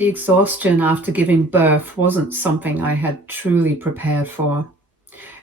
The exhaustion after giving birth wasn't something I had truly prepared for.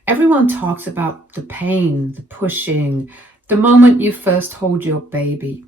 Everyone talks about the pain, the pushing, the moment you first hold your baby,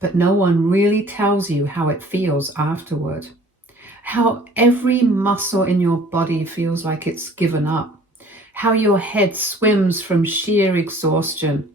but no one really tells you how it feels afterward. How every muscle in your body feels like it's given up. How your head swims from sheer exhaustion.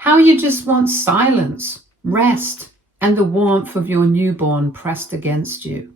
How you just want silence, rest, and the warmth of your newborn pressed against you.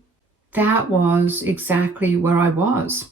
That was exactly where I was.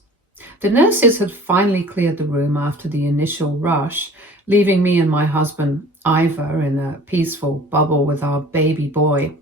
The nurses had finally cleared the room after the initial rush, leaving me and my husband, Ivor, in a peaceful bubble with our baby boy.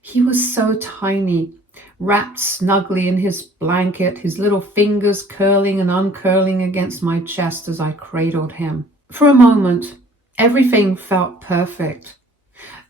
He was so tiny, wrapped snugly in his blanket, his little fingers curling and uncurling against my chest as I cradled him. For a moment, everything felt perfect.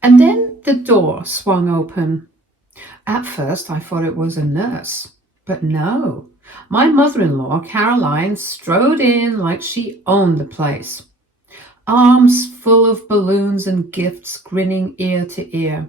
And then the door swung open. At first, I thought it was a nurse, but no. My mother-in-law, Caroline, strode in like she owned the place. Arms full of balloons and gifts, grinning ear to ear.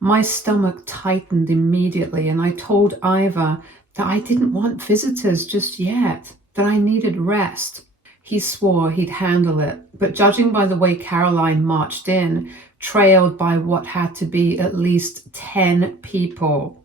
My stomach tightened immediately, and I told Ivor that I didn't want visitors just yet, that I needed rest. He swore he'd handle it, but judging by the way Caroline marched in, trailed by what had to be at least 10 people,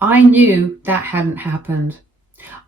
I knew that hadn't happened.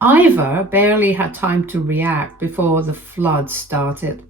Ivor barely had time to react before the flood started.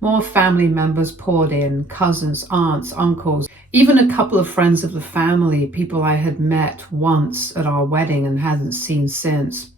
More family members poured in, cousins, aunts, uncles, even a couple of friends of the family, people I had met once at our wedding and hadn't seen since.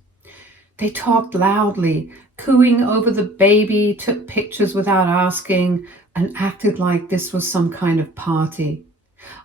They talked loudly, cooing over the baby, took pictures without asking, and acted like this was some kind of party.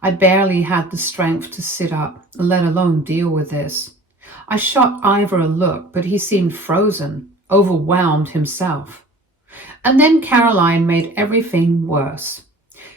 I barely had the strength to sit up, let alone deal with this. I shot Ivor a look, but he seemed frozen, overwhelmed himself. And then Caroline made everything worse.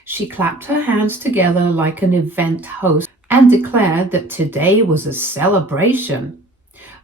She clapped her hands together like an event host and declared that today was a celebration.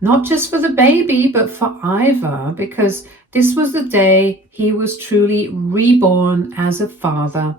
Not just for the baby, but for Ivor, because this was the day he was truly reborn as a father.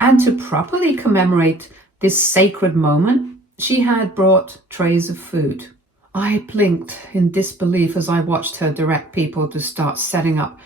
And to properly commemorate this sacred moment, she had brought trays of food. I blinked in disbelief as I watched her direct people to start setting up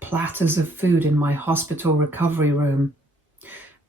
platters of food in my hospital recovery room.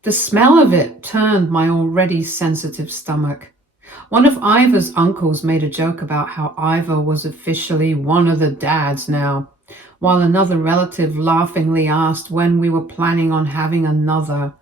The smell of it turned my already sensitive stomach. One of Ivor's uncles made a joke about how Ivor was officially one of the dads now, while another relative laughingly asked when we were planning on having another.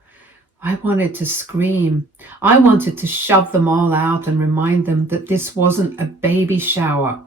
I wanted to scream. I wanted to shove them all out and remind them that this wasn't a baby shower.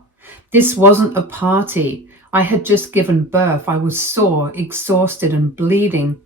This wasn't a party. I had just given birth. I was sore, exhausted, and bleeding,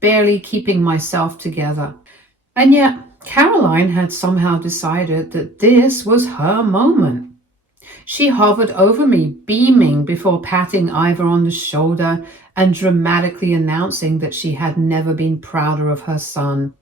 barely keeping myself together. And yet, Caroline had somehow decided that this was her moment. She hovered over me, beaming, before patting Ivor on the shoulder and dramatically announcing that she had never been prouder of her son.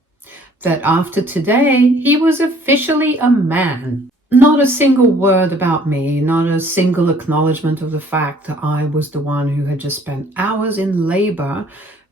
That after today, he was officially a man. Not a single word about me, not a single acknowledgement of the fact that I was the one who had just spent hours in labor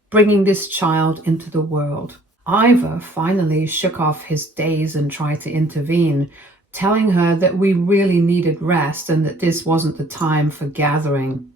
bringing this child into the world. Ivor finally shook off his daze and tried to intervene, telling her that we really needed rest and that this wasn't the time for gathering.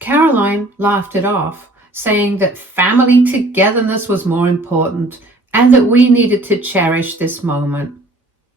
Caroline laughed it off, saying that family togetherness was more important and that we needed to cherish this moment.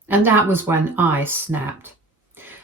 And that was when I snapped.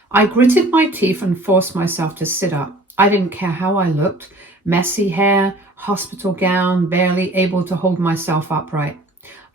I gritted my teeth and forced myself to sit up. I didn't care how I looked. Messy hair, hospital gown, barely able to hold myself upright.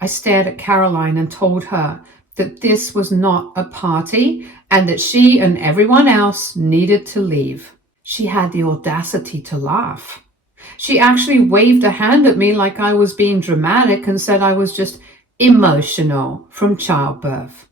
I stared at Caroline and told her that this was not a party and that she and everyone else needed to leave. She had the audacity to laugh. She actually waved a hand at me like I was being dramatic and said I was just emotional from childbirth.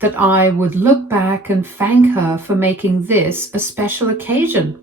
That I would look back and thank her for making this a special occasion.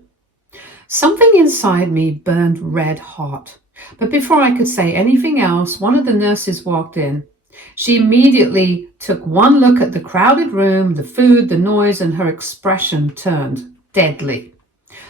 Something inside me burned red hot. But before I could say anything else, one of the nurses walked in. She immediately took one look at the crowded room, the food, the noise, and her expression turned deadly.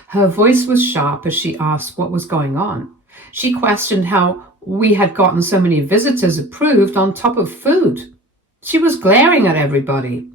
Her voice was sharp as she asked what was going on. She questioned how we had gotten so many visitors approved on top of food. She was glaring at everybody.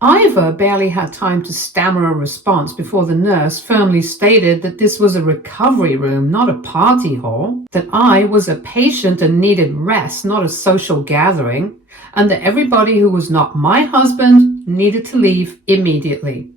Ivor barely had time to stammer a response before the nurse firmly stated that this was a recovery room, not a party hall, that I was a patient and needed rest, not a social gathering, and that everybody who was not my husband needed to leave immediately.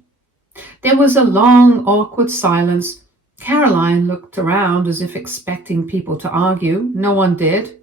There was a long, awkward silence. Caroline looked around as if expecting people to argue. No one did.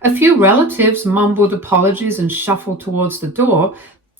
A few relatives mumbled apologies and shuffled towards the door,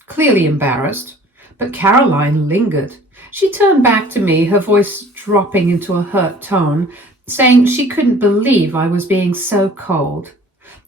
clearly embarrassed, but Caroline lingered. She turned back to me, her voice dropping into a hurt tone, saying she couldn't believe I was being so cold,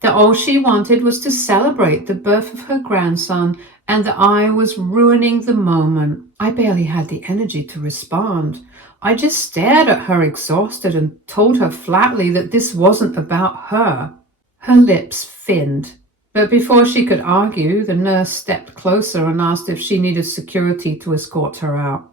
that all she wanted was to celebrate the birth of her grandson and that I was ruining the moment. I barely had the energy to respond. I just stared at her exhausted and told her flatly that this wasn't about her. Her lips thinned. But before she could argue, the nurse stepped closer and asked if she needed security to escort her out.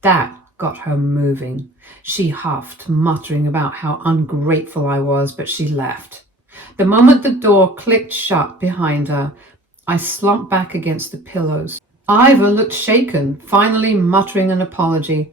That got her moving. She huffed, muttering about how ungrateful I was, but she left. The moment the door clicked shut behind her, I slumped back against the pillows. Ivor looked shaken, finally muttering an apology.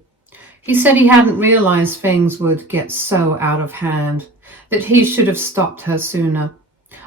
He said he hadn't realized things would get so out of hand, that he should have stopped her sooner.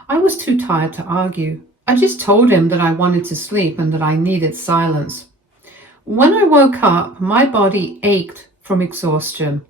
I was too tired to argue. I just told him that I wanted to sleep and that I needed silence. When I woke up, my body ached from exhaustion,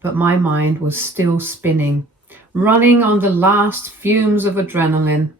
but my mind was still spinning, running on the last fumes of adrenaline.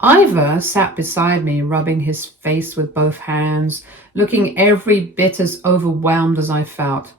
Ivor sat beside me, rubbing his face with both hands, looking every bit as overwhelmed as I felt.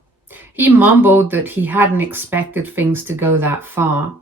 He mumbled that he hadn't expected things to go that far,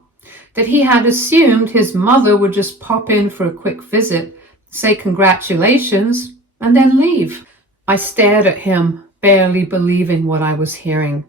that he had assumed his mother would just pop in for a quick visit, say congratulations, and then leave. I stared at him, barely believing what I was hearing.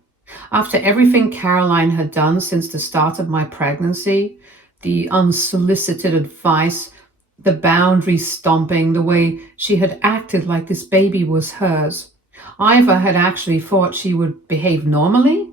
After everything Caroline had done since the start of my pregnancy, the unsolicited advice, the boundary stomping, the way she had acted like this baby was hers, Ivor had actually thought she would behave normally?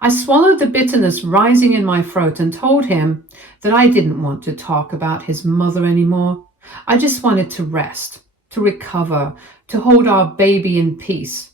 I swallowed the bitterness rising in my throat and told him that I didn't want to talk about his mother anymore. I just wanted to rest, to recover, to hold our baby in peace.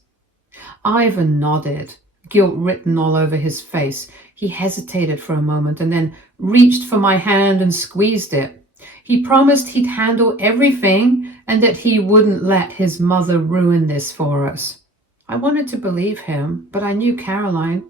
Ivor nodded, guilt written all over his face. He hesitated for a moment and then reached for my hand and squeezed it. He promised he'd handle everything and that he wouldn't let his mother ruin this for us. I wanted to believe him, but I knew Caroline,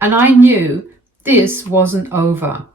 and I knew this wasn't over.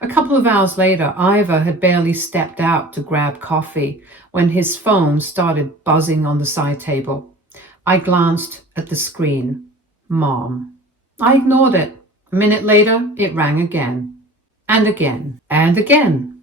A couple of hours later, Ivor had barely stepped out to grab coffee when his phone started buzzing on the side table. I glanced at the screen. Mom. I ignored it. A minute later, it rang again. And again. And again.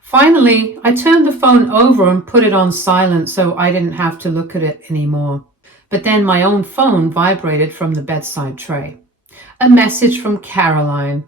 Finally, I turned the phone over and put it on silent so I didn't have to look at it anymore. But then my own phone vibrated from the bedside tray. A message from Caroline.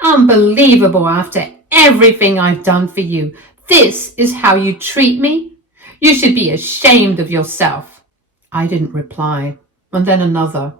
Unbelievable after everything I've done for you. This is how you treat me? You should be ashamed of yourself. I didn't reply. And then another.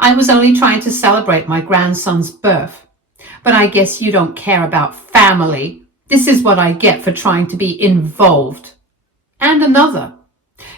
I was only trying to celebrate my grandson's birth. But I guess you don't care about family. This is what I get for trying to be involved. And another.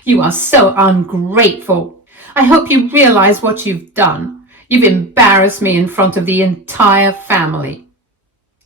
You are so ungrateful. I hope you realize what you've done. You've embarrassed me in front of the entire family.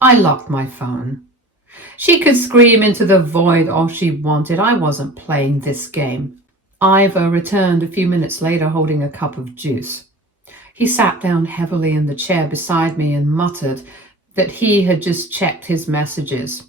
I locked my phone. She could scream into the void all she wanted. I wasn't playing this game. Ivor returned a few minutes later holding a cup of juice. He sat down heavily in the chair beside me and muttered that he had just checked his messages.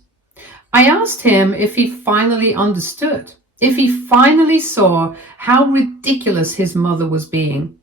I asked him if he finally understood, if he finally saw how ridiculous his mother was being.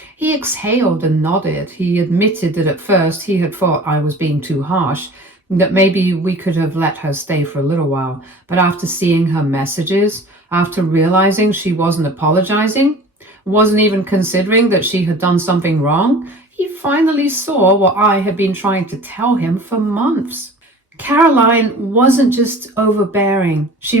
He exhaled and nodded. He admitted that at first he had thought I was being too harsh, that maybe we could have let her stay for a little while. But after seeing her messages, after realizing she wasn't apologizing, wasn't even considering that she had done something wrong, he finally saw what I had been trying to tell him for months. Caroline wasn't just overbearing, she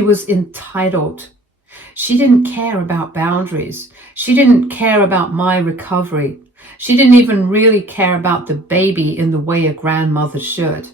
was entitled. She didn't care about boundaries. She didn't care about my recovery. She didn't even really care about the baby in the way a grandmother should.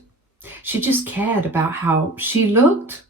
She just cared about how she looked.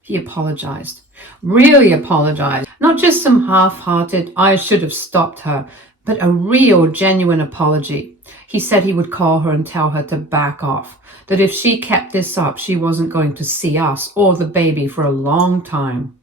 He apologized. Really apologized. Not just some half-hearted, I should have stopped her, but a real, genuine apology. He said he would call her and tell her to back off, that if she kept this up, she wasn't going to see us or the baby for a long time.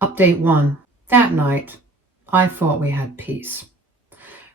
Update 1. That night, I thought we had peace.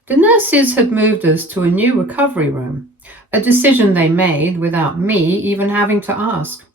The nurses had moved us to a new recovery room, a decision they made without me even having to ask.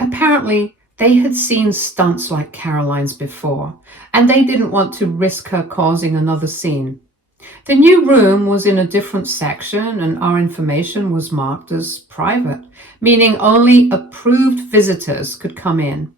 Apparently, they had seen stunts like Caroline's before, and they didn't want to risk her causing another scene. The new room was in a different section, and our information was marked as private, meaning only approved visitors could come in.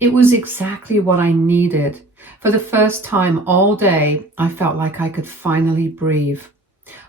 It was exactly what I needed. For the first time all day, I felt like I could finally breathe.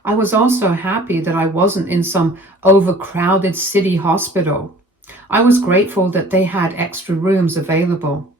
I was also happy that I wasn't in some overcrowded city hospital. I was grateful that they had extra rooms available.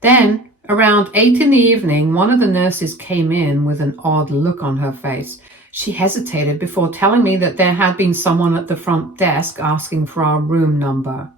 Then, around 8 in the evening, one of the nurses came in with an odd look on her face. She hesitated before telling me that there had been someone at the front desk asking for our room number.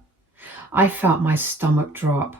I felt my stomach drop.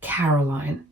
Caroline.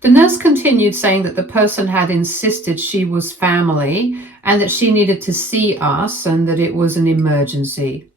The nurse continued saying that the person had insisted she was family and that she needed to see us and that it was an emergency.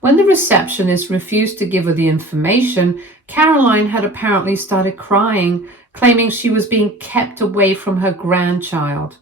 When the receptionist refused to give her the information, Caroline had apparently started crying, claiming she was being kept away from her grandchild.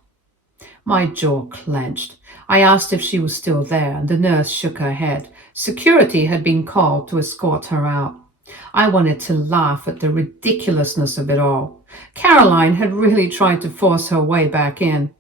My jaw clenched. I asked if she was still there, and the nurse shook her head. Security had been called to escort her out. I wanted to laugh at the ridiculousness of it all. Caroline had really tried to force her way back in.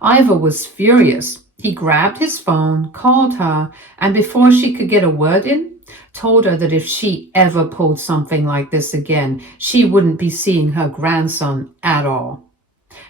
Ivor was furious. He grabbed his phone, called her, and before she could get a word in, told her that if she ever pulled something like this again, she wouldn't be seeing her grandson at all.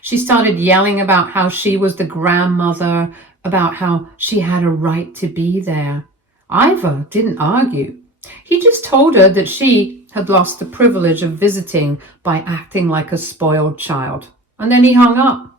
She started yelling about how she was the grandmother, about how she had a right to be there. Ivor didn't argue. He just told her that she had lost the privilege of visiting by acting like a spoiled child. And then he hung up.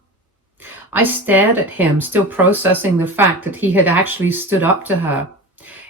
I stared at him, still processing the fact that he had actually stood up to her.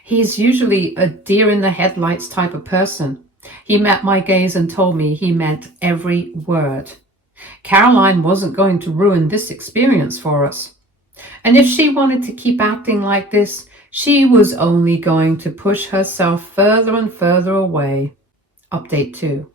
He's usually a deer-in-the-headlights type of person. He met my gaze and told me he meant every word. Caroline wasn't going to ruin this experience for us. And if she wanted to keep acting like this, she was only going to push herself further and further away. Update 2.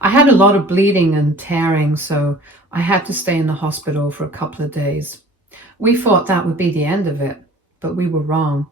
I had a lot of bleeding and tearing, so I had to stay in the hospital for a couple of days. We thought that would be the end of it, but we were wrong.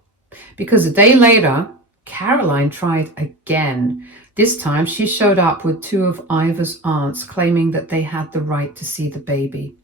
Because a day later, Caroline tried again. This time she showed up with 2 of Ivor's aunts, claiming that they had the right to see the baby.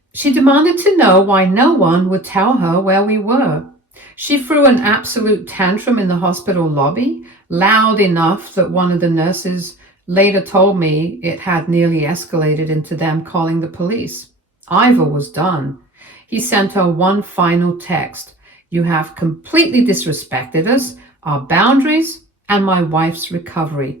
She demanded to know why no one would tell her where we were. She threw an absolute tantrum in the hospital lobby, loud enough that one of the nurses later told me it had nearly escalated into them calling the police. Ivor was done. He sent her one final text. You have completely disrespected us, our boundaries, and my wife's recovery.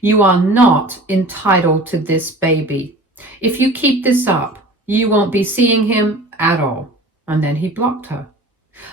You are not entitled to this baby. If you keep this up, you won't be seeing him at all. And then he blocked her.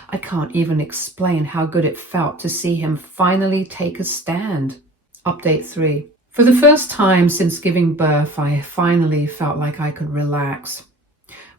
I can't even explain how good it felt to see him finally take a stand. Update 3. For the first time since giving birth, I finally felt like I could relax.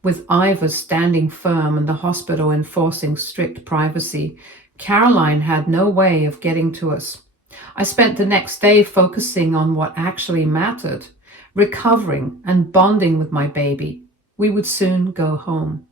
With Ivor standing firm and the hospital enforcing strict privacy, Caroline had no way of getting to us. I spent the next day focusing on what actually mattered, recovering and bonding with my baby. We would soon go home.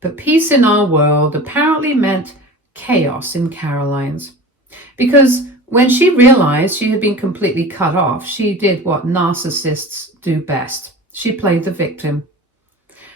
But peace in our world apparently meant chaos in Caroline's. Because when she realized she had been completely cut off, she did what narcissists do best. She played the victim.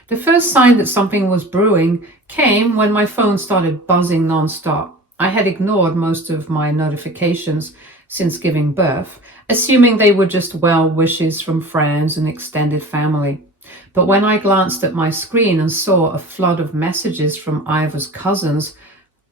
The first sign that something was brewing came when my phone started buzzing nonstop. I had ignored most of my notifications since giving birth, assuming they were just well wishes from friends and extended family. But when I glanced at my screen and saw a flood of messages from Ivor's cousins,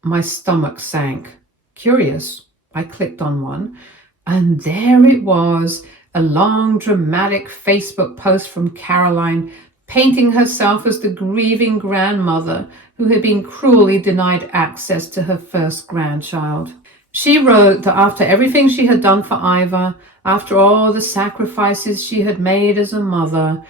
my stomach sank. Curious, I clicked on one, and there it was, a long, dramatic Facebook post from Caroline, painting herself as the grieving grandmother who had been cruelly denied access to her first grandchild. She wrote that after everything she had done for Ivor, after all the sacrifices she had made as a mother,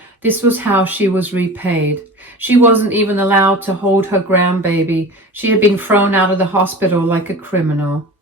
this was how she was repaid. She wasn't even allowed to hold her grandbaby. She had been thrown out of the hospital like a criminal.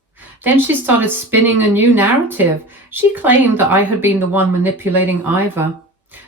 Then she started spinning a new narrative. She claimed that I had been the one manipulating Ivor,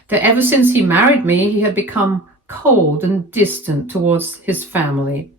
that ever since he married me, he had become cold and distant towards his family,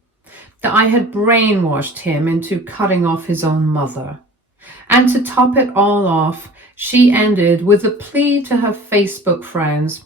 that I had brainwashed him into cutting off his own mother. And to top it all off, she ended with a plea to her Facebook friends.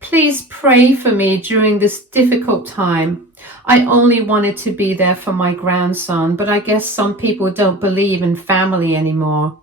Please pray for me during this difficult time. I only wanted to be there for my grandson, but I guess some people don't believe in family anymore.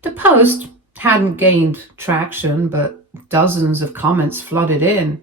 The post hadn't gained traction, but dozens of comments flooded in,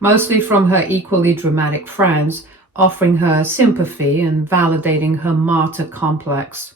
mostly from her equally dramatic friends, offering her sympathy and validating her martyr complex.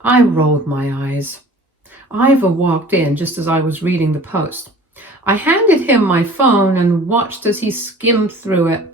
I rolled my eyes. Ivor walked in just as I was reading the post. I handed him my phone and watched as he skimmed through it.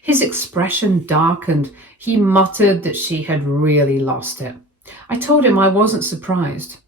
His expression darkened. He muttered that she had really lost it. I told him I wasn't surprised.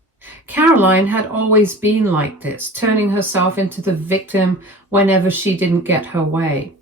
Caroline had always been like this, turning herself into the victim whenever she didn't get her way.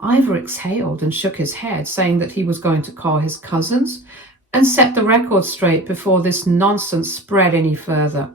Ivor exhaled and shook his head, saying that he was going to call his cousins and set the record straight before this nonsense spread any further.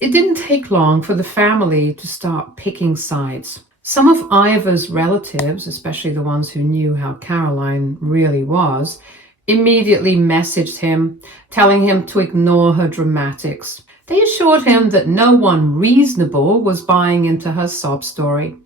It didn't take long for the family to start picking sides. Some of Ivor's relatives, especially the ones who knew how Caroline really was, immediately messaged him, telling him to ignore her dramatics. They assured him that no one reasonable was buying into her sob story.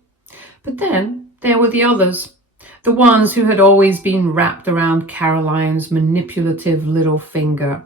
But then there were the others, the ones who had always been wrapped around Caroline's manipulative little finger.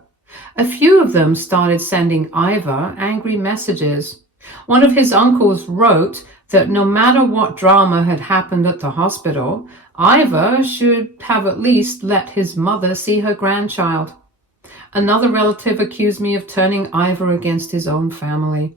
A few of them started sending Ivor angry messages. One of his uncles wrote that no matter what drama had happened at the hospital, Ivor should have at least let his mother see her grandchild. Another relative accused me of turning Ivor against his own family.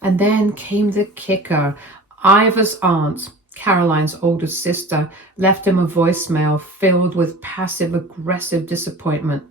And then came the kicker. Ivor's aunt, Caroline's older sister, left him a voicemail filled with passive-aggressive disappointment.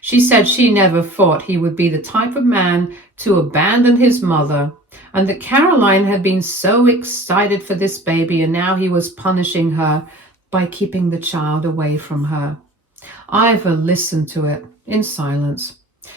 She said she never thought he would be the type of man to abandon his mother, and that Caroline had been so excited for this baby, and now he was punishing her by keeping the child away from her. Ivor listened to it in silence.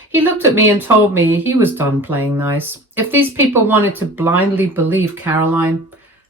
He looked at me and told me he was done playing nice. If these people wanted to blindly believe Caroline,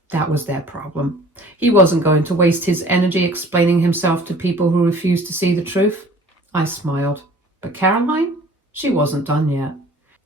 that was their problem. He wasn't going to waste his energy explaining himself to people who refused to see the truth. I smiled. But Caroline? She wasn't done yet.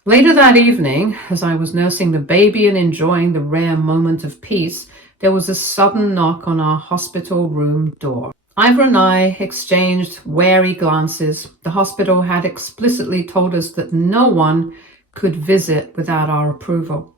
Later that evening, as I was nursing the baby and enjoying the rare moment of peace, there was a sudden knock on our hospital room door. Ivor and I exchanged wary glances. The hospital had explicitly told us that no one could visit without our approval.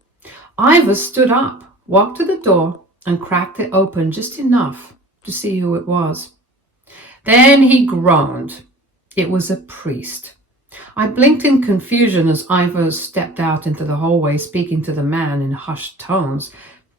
Ivor stood up, walked to the door, and cracked it open just enough to see who it was. Then he groaned. It was a priest. I blinked in confusion as Ivor stepped out into the hallway, speaking to the man in hushed tones.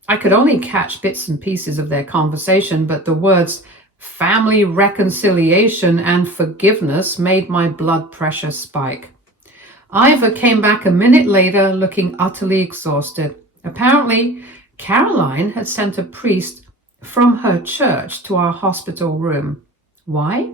I could only catch bits and pieces of their conversation, but the words family reconciliation and forgiveness made my blood pressure spike. Ivor came back a minute later, looking utterly exhausted. Apparently, Caroline had sent a priest from her church to our hospital room. Why?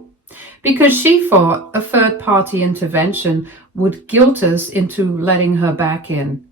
Because she thought a third-party intervention would guilt us into letting her back in.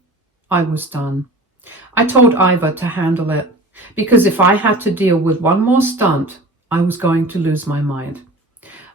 I was done. I told Ivor to handle it, because if I had to deal with one more stunt, I was going to lose my mind.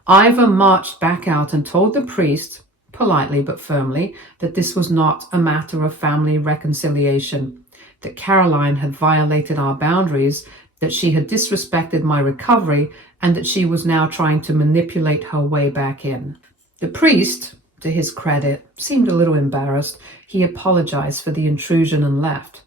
Ivor marched back out and told the priest, politely but firmly, that this was not a matter of family reconciliation, that Caroline had violated our boundaries, that she had disrespected my recovery, and that she was now trying to manipulate her way back in. The priest, to his credit, seemed a little embarrassed. He apologized for the intrusion and left.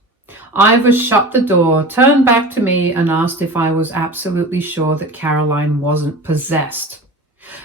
Ivor shut the door, turned back to me, and asked if I was absolutely sure that Caroline wasn't possessed,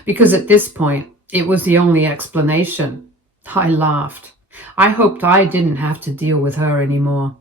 because at this point, it was the only explanation. I laughed. I hoped I didn't have to deal with her anymore.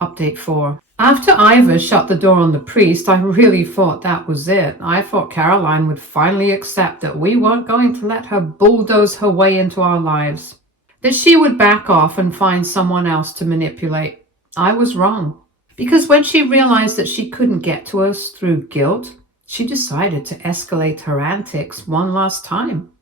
Update 4. After Ivor shut the door on the priest, I really thought that was it. I thought Caroline would finally accept that we weren't going to let her bulldoze her way into our lives, that she would back off and find someone else to manipulate. I was wrong. Because when she realized that she couldn't get to us through guilt, she decided to escalate her antics one last time.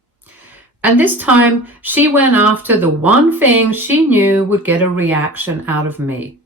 And this time, she went after the one thing she knew would get a reaction out of me.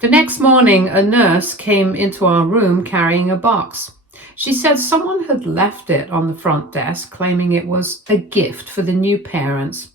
The next morning, a nurse came into our room carrying a box. She said someone had left it on the front desk, claiming it was a gift for the new parents.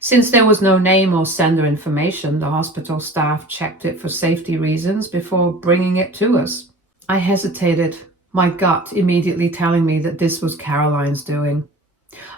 Since there was no name or sender information, the hospital staff checked it for safety reasons before bringing it to us. I hesitated, my gut immediately telling me that this was Caroline's doing.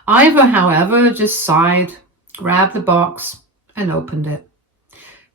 Ivor, however, just sighed, grabbed the box, and opened it.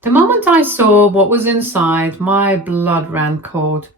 The moment I saw what was inside, my blood ran cold.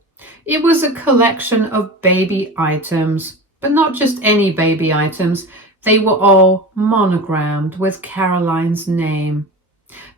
It was a collection of baby items, but not just any baby items. They were all monogrammed with Caroline's name.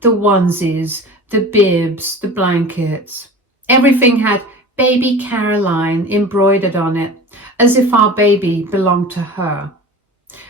The onesies, the bibs, the blankets. Everything had Baby Caroline embroidered on it, as if our baby belonged to her.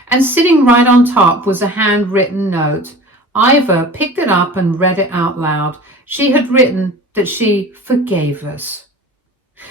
And sitting right on top was a handwritten note. Ivor picked it up and read it out loud. She had written that she forgave us,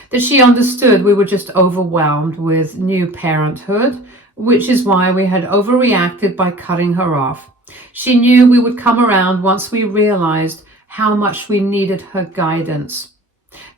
that she understood we were just overwhelmed with new parenthood, which is why we had overreacted by cutting her off. She knew we would come around once we realized how much we needed her guidance.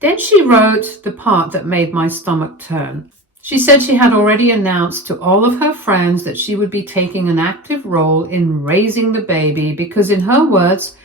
Then she wrote the part that made my stomach turn. She said she had already announced to all of her friends that she would be taking an active role in raising the baby because, in her words,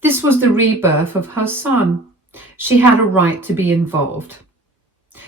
this was the rebirth of her son. She had a right to be involved.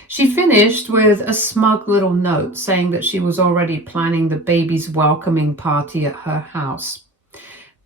She finished with a smug little note saying that she was already planning the baby's welcoming party at her house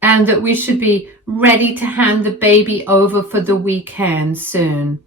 and that we should be ready to hand the baby over for the weekend soon.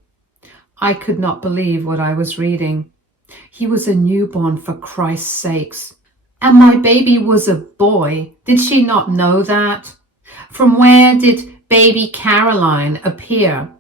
I could not believe what I was reading. He was a newborn, for Christ's sakes. And my baby was a boy. Did she not know that? From where did baby Caroline appear?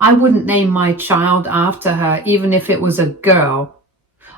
I wouldn't name my child after her, even if it was a girl.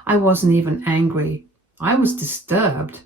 I wasn't even angry. I was disturbed.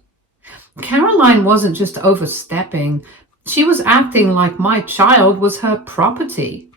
Caroline wasn't just overstepping. She was acting like my child was her property.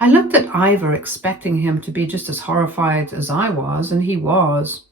I looked at Ivor, expecting him to be just as horrified as I was, and he was.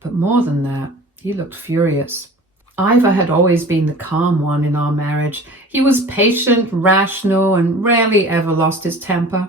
But more than that, he looked furious. Ivor had always been the calm one in our marriage. He was patient, rational, and rarely ever lost his temper.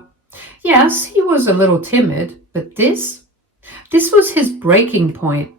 Yes, he was a little timid, but this was his breaking point.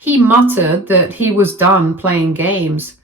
He muttered that he was done playing games.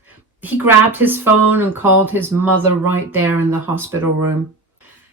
He grabbed his phone and called his mother right there in the hospital room.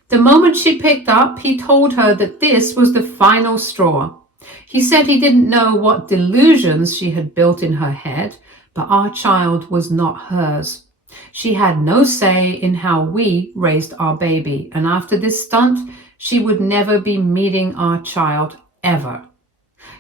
The moment she picked up, he told her that this was the final straw. He said he didn't know what delusions she had built in her head, but our child was not hers. She had no say in how we raised our baby, and after this stunt, she would never be meeting our child ever.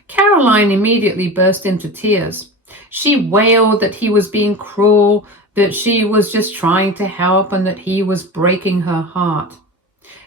Caroline immediately burst into tears. She wailed that he was being cruel, that she was just trying to help, and that he was breaking her heart.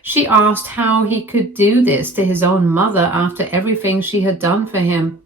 She asked how he could do this to his own mother after everything she had done for him.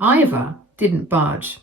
Ivor didn't budge.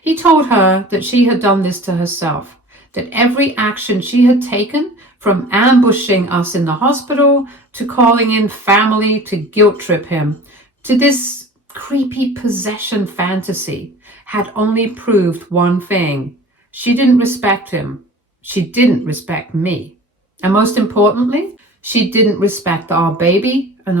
He told her that she had done this to herself, that every action she had taken, from ambushing us in the hospital to calling in family to guilt trip him, to this creepy possession fantasy, had only proved one thing. She didn't respect him. She didn't respect me. And most importantly, she didn't respect our baby and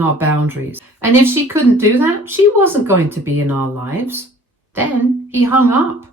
our boundaries. And if she couldn't do that, she wasn't going to be in our lives. Then he hung up.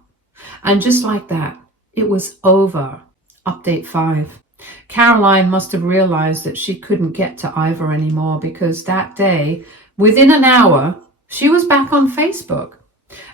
And just like that, it was over. Update 5. Caroline must have realized that she couldn't get to Ivor anymore because that day, within an hour, she was back on Facebook.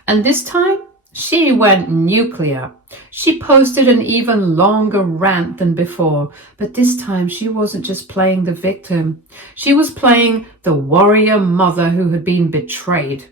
And this time, she went nuclear. She posted an even longer rant than before, but this time she wasn't just playing the victim. She was playing the warrior mother who had been betrayed.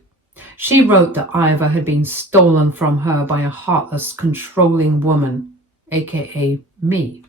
She wrote that Ivor had been stolen from her by a heartless, controlling woman, aka me.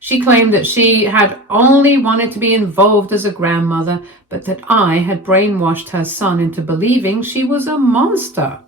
She claimed that she had only wanted to be involved as a grandmother, but that I had brainwashed her son into believing she was a monster.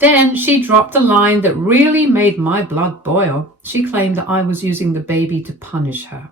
Then she dropped a line that really made my blood boil. She claimed that I was using the baby to punish her.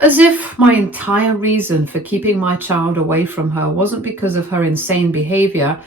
As if my entire reason for keeping my child away from her wasn't because of her insane behavior,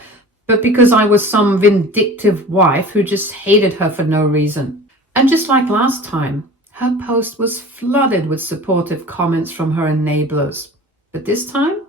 but because I was some vindictive wife who just hated her for no reason. And just like last time, her post was flooded with supportive comments from her enablers. But this time,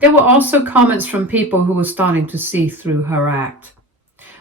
there were also comments from people who were starting to see through her act.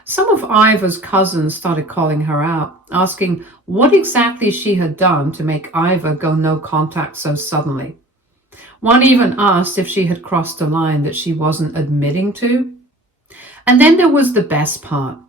Some of Ivor's cousins started calling her out, asking what exactly she had done to make Ivor go no contact so suddenly. One even asked if she had crossed a line that she wasn't admitting to. And then there was the best part.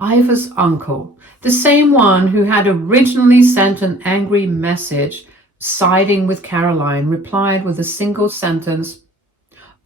Ivor's uncle, the same one who had originally sent an angry message siding with Caroline, replied with a single sentence,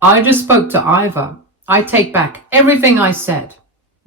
"I just spoke to Ivor. I take back everything I said."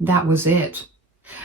That was it.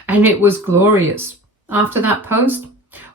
And it was glorious. After that post,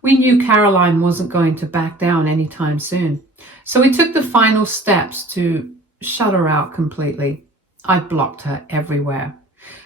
we knew Caroline wasn't going to back down anytime soon. So we took the final steps to shut her out completely. I blocked her everywhere.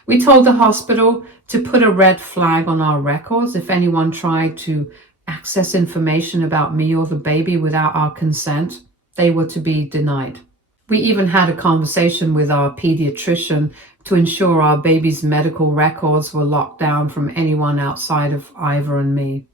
We told the hospital to put a red flag on our records if anyone tried to access information about me or the baby without our consent. They were to be denied. We even had a conversation with our pediatrician to ensure our baby's medical records were locked down from anyone outside of Ivor and me.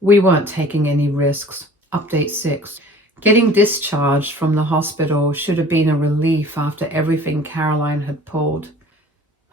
We weren't taking any risks. Update 6. Getting discharged from the hospital should have been a relief after everything Caroline had pulled.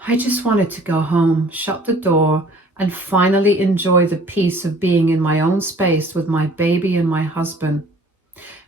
I just wanted to go home, shut the door, and finally enjoy the peace of being in my own space with my baby and my husband.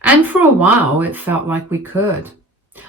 And for a while, it felt like we could.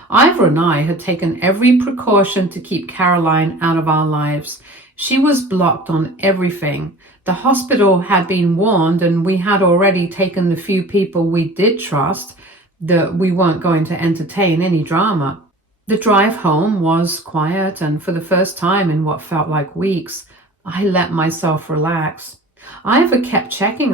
Ivor and I had taken every precaution to keep Caroline out of our lives. She was blocked on everything. The hospital had been warned, and we had already taken the few people we did trust that we weren't going to entertain any drama. The drive home was quiet, and for the first time in what felt like weeks, I let myself relax. Ivor kept checking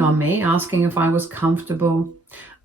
on me, asking if I was comfortable.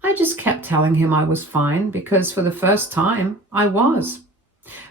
I just kept telling him I was fine because for the first time I was.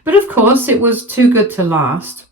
But of course it was too good to last,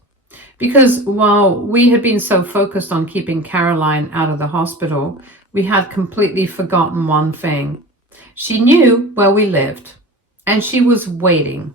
because while we had been so focused on keeping Caroline out of the hospital, we had completely forgotten one thing. She knew where we lived, and she was waiting.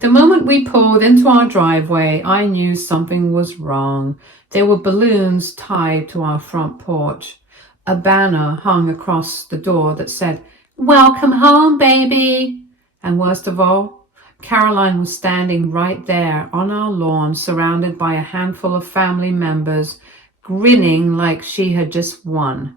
The moment we pulled into our driveway, I knew something was wrong. There were balloons tied to our front porch. A banner hung across the door that said, "Welcome home, baby." And worst of all, Caroline was standing right there on our lawn, surrounded by a handful of family members, grinning like she had just won.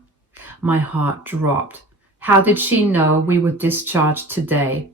My heart dropped. How did she know we were discharged today?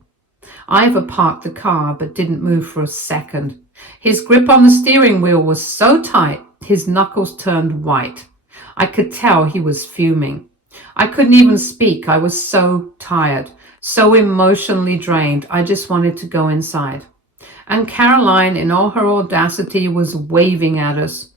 Ivor parked the car but didn't move for a second. His grip on the steering wheel was so tight, his knuckles turned white. I could tell he was fuming. I couldn't even speak. I was so tired, so emotionally drained. I just wanted to go inside. And Caroline, in all her audacity, was waving at us,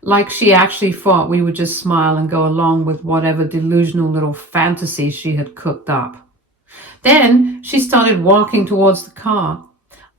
like she actually thought we would just smile and go along with whatever delusional little fantasy she had cooked up. Then she started walking towards the car.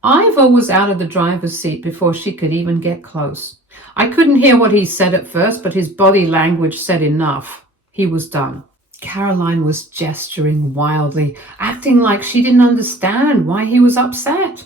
Ivor was out of the driver's seat before she could even get close. I couldn't hear what he said at first, but his body language said enough. He was done. Caroline was gesturing wildly, acting like she didn't understand why he was upset.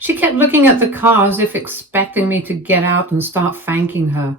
She kept looking at the car as if expecting me to get out and start thanking her.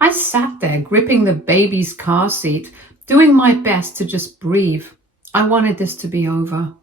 I sat there, gripping the baby's car seat, doing my best to just breathe. I wanted this to be over.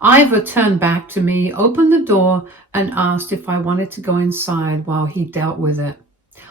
Ivor turned back to me, opened the door, and asked if I wanted to go inside while he dealt with it.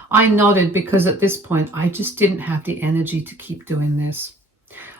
I nodded because at this point I just didn't have the energy to keep doing this.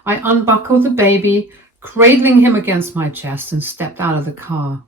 I unbuckled the baby, cradling him against my chest, and stepped out of the car.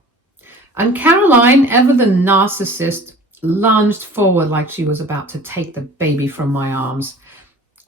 And Caroline, ever the narcissist, lunged forward like she was about to take the baby from my arms.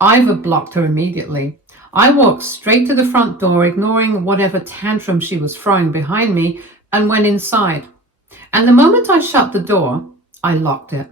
Ivor blocked her immediately. I walked straight to the front door, ignoring whatever tantrum she was throwing behind me, and went inside. And the moment I shut the door, I locked it.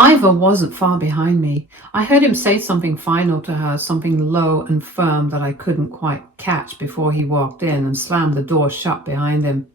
Ivor wasn't far behind me. I heard him say something final to her, something low and firm that I couldn't quite catch before he walked in and slammed the door shut behind him.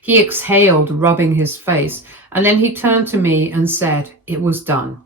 He exhaled, rubbing his face, and then he turned to me and said it was done.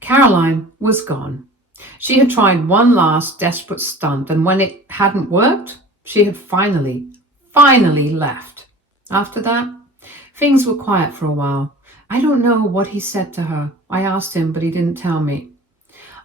Caroline was gone. She had tried one last desperate stunt, and when it hadn't worked, she had finally left. After that, things were quiet for a while. I don't know what he said to her. I asked him, but he didn't tell me.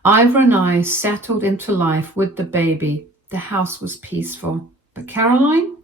Ivor and I settled into life with the baby. The house was peaceful. But Caroline?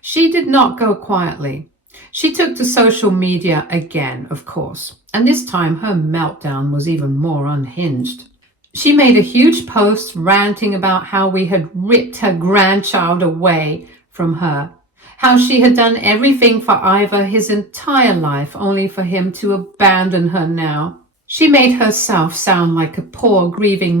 She did not go quietly. She took to social media again, of course, and this time her meltdown was even more unhinged. She made a huge post ranting about how we had ripped her grandchild away from her, how she had done everything for Ivor his entire life only for him to abandon her now. She made herself sound like a poor grieving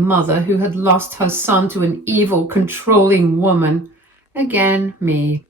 mother who had lost her son to an evil, controlling woman. Again, me.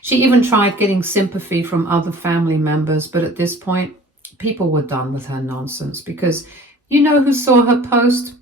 She even tried getting sympathy from other family members, but at this point, people were done with her nonsense because you know who saw her post?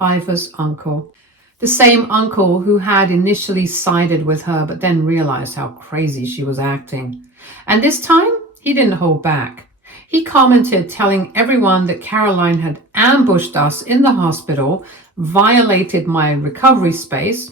Ivor's uncle. The same uncle who had initially sided with her but then realized how crazy she was acting. And this time, he didn't hold back. He commented telling everyone that Caroline had ambushed us in the hospital, violated my recovery space,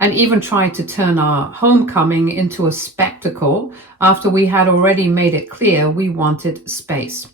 and even tried to turn our homecoming into a spectacle after we had already made it clear we wanted space.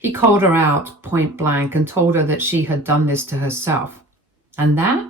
He called her out point blank and told her that she had done this to herself. And that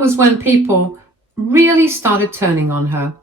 was when people really started turning on her.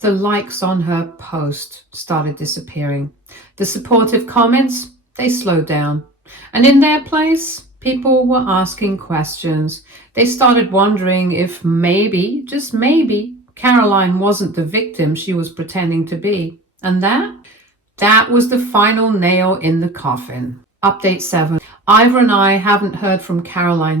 The likes on her post started disappearing. The supportive comments, they slowed down. And in their place, people were asking questions. They started wondering if maybe, just maybe, Caroline wasn't the victim she was pretending to be. And that was the final nail in the coffin. Update 7. Ivor and I haven't heard from Caroline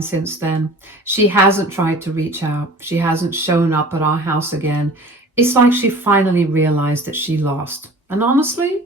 since then. She hasn't tried to reach out. She hasn't shown up at our house again. It's like she finally realized that she lost. And honestly,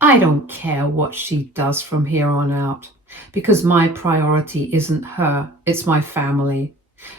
I don't care what she does from here on out, because my priority isn't her, it's my family.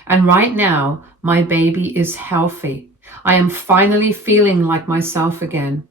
And right now, my baby is healthy. I am finally feeling like myself again.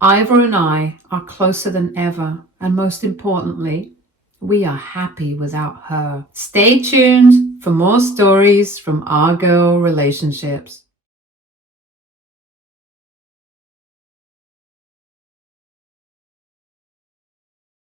Ivor and I are closer than ever, and most importantly, we are happy without her. Stay tuned for more stories from our girl relationships.